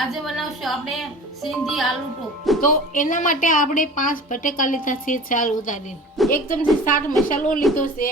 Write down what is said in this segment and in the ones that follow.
આજે બનાવશું આપણે સિંધી આલુ ટોપ. તો એના માટે આપણે 5 બટેકા લીધા છે, 4 ઉતારીને. 1 ચમચી ચાટ મસાલો લીધો છે,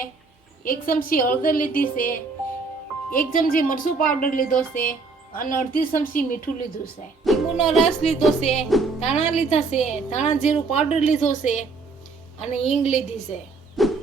1 ચમચી હળદર લીધી છે, 1 ચમચી મરચું પાવડર લીધો છે અને અડધી ચમચી મીઠું લીધું છે. લીંબુનો રસ લીધો છે, ધાણા લીધા છે, ધાણા જીરું પાવડર લીધો છે અને હિંગ લીધી છે.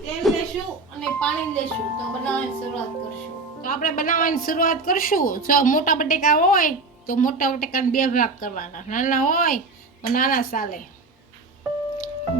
તેલ લેશું અને પાણી લેશું. તો બનાવવાની શરૂઆત કરશું. તો આપણે બનાવવાની શરૂઆત કરશું. જો મોટા બટેકા હોય તો મોટા બટેકાને 2 ભાગ કરવાના, નાના હોય તો નાના ચાલે.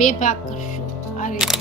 2 ભાગ કરશું આ રીતે.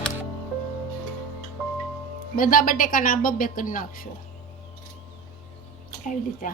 બધા બટેકાને આ 2 કરી નાખશું આવી રીતે.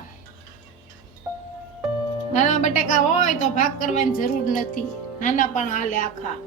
નાના બટેકા હોય તો ભાગ કરવાની જરૂર નથી, નાના પણ હાલે આખા.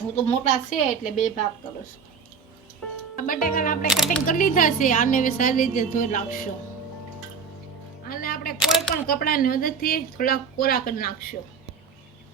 હું તો મોટા છે એટલે 2 ભાગ કરું છું. આ બટેકાને આપણે કટિંગ કરી લીધા છે. આને હવે સારી રીતે ધોઈ નાખશું. આને આપણે કોઈ પણ કપડાની મદદથી થોડા કોરા કરી નાખશું.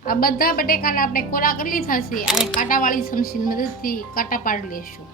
આ બધા બટેકાને આપણે કોરા કરી લીધા છે અને કાંટાવાળી ચમચીની મદદથી કાંટા પાડી લેશું.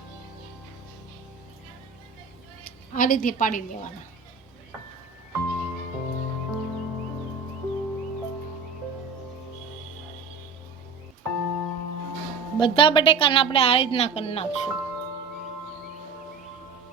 આ રીતે પાડી લેવાના. બધા બટેકાને આપણે આ રીતના કરી નાખશું.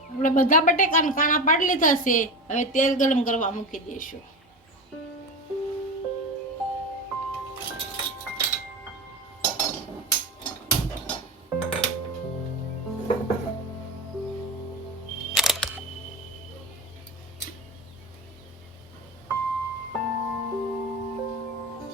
આપણે બધા બટેકાને કાણા પાડી લીધા છે. હવે તેલ ગરમ કરવા મૂકી દઈશું.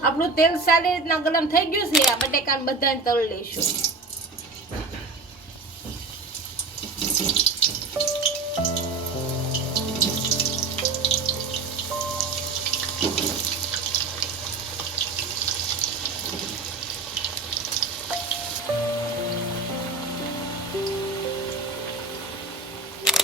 આપણું તેલ સારી રીતના ગરમ થઈ ગયું છે. આ બટેકાને બધાને તળી લઈશું.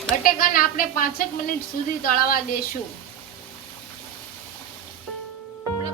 બટેકાને આપણે 5 મિનિટ સુધી તળાવા દેશું.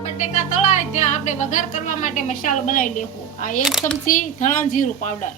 બટેકા તળાય ત્યાં આપણે વઘાર કરવા માટે મસાલો બનાવી લેવું. આ 1 ચમચી ધાણા જીરું પાવડર,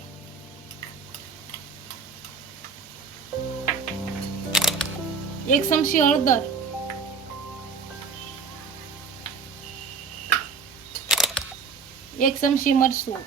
1 ચમચી હળદર, 1 ચમચી મરચું,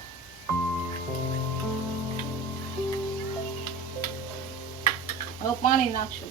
હવે પાણી નાખશું.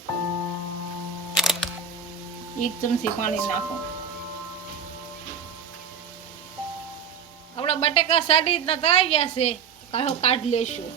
1 ચમચી પાણી નાખો. આપણા બટેકા સારી રીતના તળાઈ ગયા છે. કાઢો કાઢી લેશું.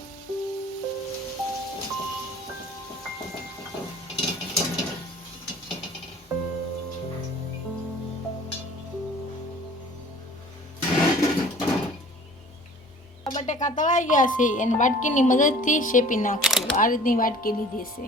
બટેકા તળાઈ ગયા છે અને વાટકીની મદદથી શેપી નાખશું. આ રીતની વાટકી લીધી છે.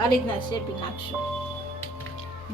આ રીતના શેપી નાખશું.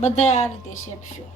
બધા આ રીતે શેપશું.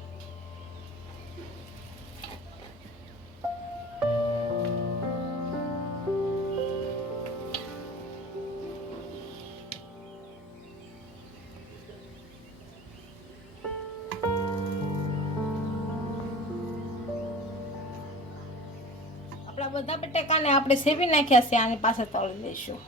આપણા બધા બટેકાને આપણે શેપી નાખ્યા છે. આને પાછા તળી લઈશું.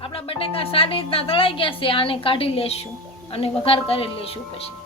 આપણા બટેકા સારી રીતના તળાઈ ગયા છે. આને કાઢી લેશું અને વઘાર કરી લેશું. પછી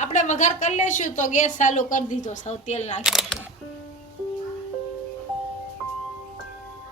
આપણે વઘાર કરી લેશું. તો ગેસ ચાલુ કરી દીધો. સૌ તેલ નાખીશું.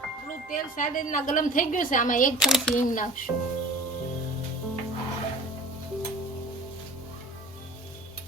આપણું તેલ સારી રીતના ગરમ થઈ ગયું છે. આમાં 1 ચમચી હિંગ નાખશું.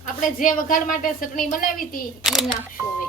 આપણે જે વઘાર માટે ચટણી બનાવી હતી એ નાખશું. હવે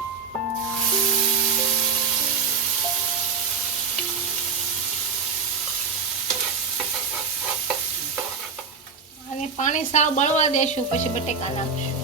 અને પાણી સાવ બળવા દેશું. પછી બટેકા નાખશું.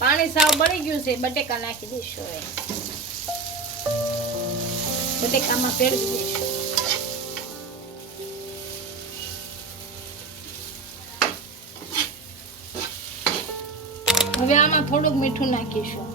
પાણી સાવ બળી ગયું છે. બટેકા નાખી દઈશું. હવે બટેકામાં પેરવી દઈશું. હવે આમાં થોડુંક મીઠું નાખીશું.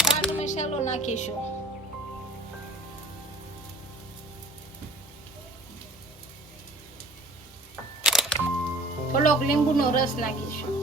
ચાટ મસાલો નાખીશું. થોડોક લીંબુનો રસ નાખીશું.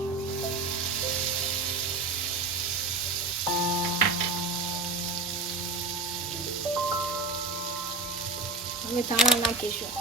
હવે ધાણા નાખીશું.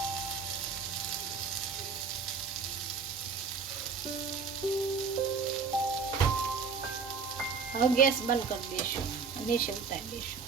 હવે ગેસ બંધ કરી દઈશું અને નીચે ઉતારી દઈશું.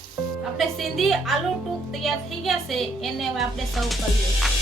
આપણે સિંધી આલુ ટૂક તૈયાર થઈ ગયા છે. એને હવે આપણે સર્વ કરી લઈશું.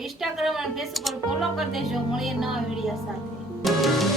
ઇન્સ્ટાગ્રામ અને ફેસબુક પર ફોલો કરી દેજો. મળીએ નવા વિડીયો સાથે.